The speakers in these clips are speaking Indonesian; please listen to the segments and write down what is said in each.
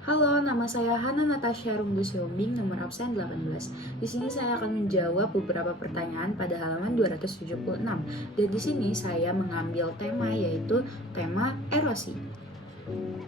Halo, nama saya Hana Natasha Rumbusiombing, nomor absen 18. Di sini saya akan menjawab beberapa pertanyaan pada halaman 276. Dan di sini saya mengambil tema yaitu tema erosi.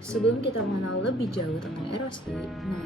Sebelum kita mengenal lebih jauh tentang erosi,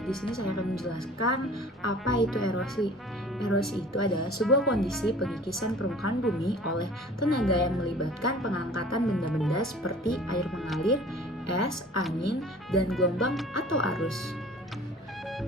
di sini saya akan menjelaskan apa itu erosi. Erosi itu adalah sebuah kondisi pengikisan permukaan bumi oleh tenaga yang melibatkan pengangkatan benda-benda seperti air mengalir, es, angin, dan gelombang atau arus.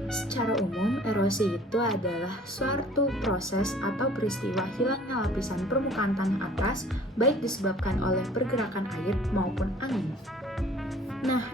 Secara umum, erosi itu adalah suatu proses atau peristiwa hilangnya lapisan permukaan tanah atas, baik disebabkan oleh pergerakan air maupun angin.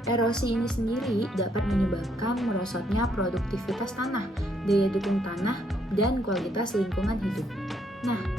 Erosi ini sendiri dapat menyebabkan merosotnya produktivitas tanah, daya dukung tanah, dan kualitas lingkungan hidup.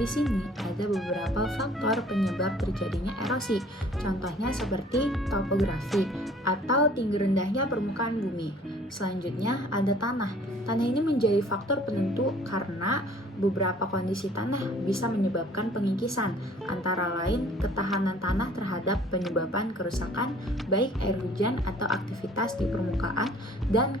Di sini ada beberapa faktor penyebab terjadinya erosi. Contohnya seperti topografi atau tinggi rendahnya permukaan bumi. Selanjutnya ada tanah. Tanah ini menjadi faktor penentu karena beberapa kondisi tanah bisa menyebabkan pengikisan, antara lain ketahanan tanah terhadap penyebabkan kerusakan baik air hujan atau aktivitas di permukaan dan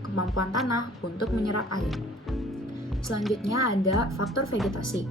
kemampuan tanah untuk menyerap air. Selanjutnya ada faktor vegetasi.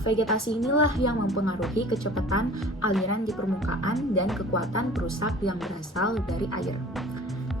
Vegetasi inilah yang mempengaruhi kecepatan aliran di permukaan dan kekuatan perusak yang berasal dari air.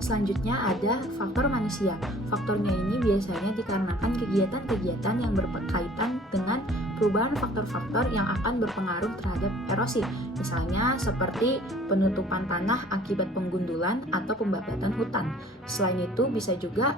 Selanjutnya ada faktor manusia. Faktornya ini biasanya dikarenakan kegiatan-kegiatan yang berkaitan dengan perubahan faktor-faktor yang akan berpengaruh terhadap erosi. Misalnya seperti penutupan tanah akibat penggundulan atau pembabatan hutan. Selain itu bisa juga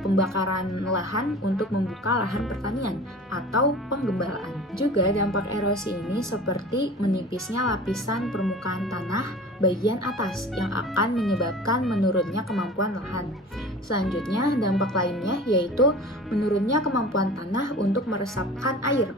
pembakaran lahan untuk membuka lahan pertanian atau penggembalaan. Juga dampak erosi ini seperti menipisnya lapisan permukaan tanah bagian atas yang akan menyebabkan menurunnya kemampuan lahan. Selanjutnya, dampak lainnya yaitu menurunnya kemampuan tanah untuk meresapkan air.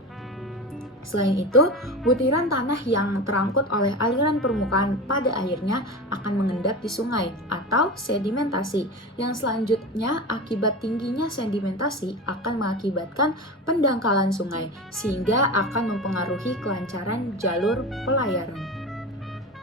Selain itu, butiran tanah yang terangkut oleh aliran permukaan pada akhirnya akan mengendap di sungai atau sedimentasi, yang selanjutnya akibat tingginya sedimentasi akan mengakibatkan pendangkalan sungai sehingga akan mempengaruhi kelancaran jalur pelayaran.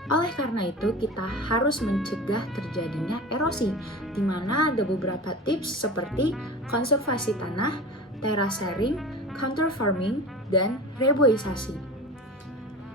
Oleh karena itu, kita harus mencegah terjadinya erosi, di mana ada beberapa tips seperti konservasi tanah, terasering, counter farming, dan reboisasi.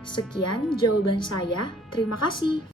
Sekian jawaban saya. Terima kasih.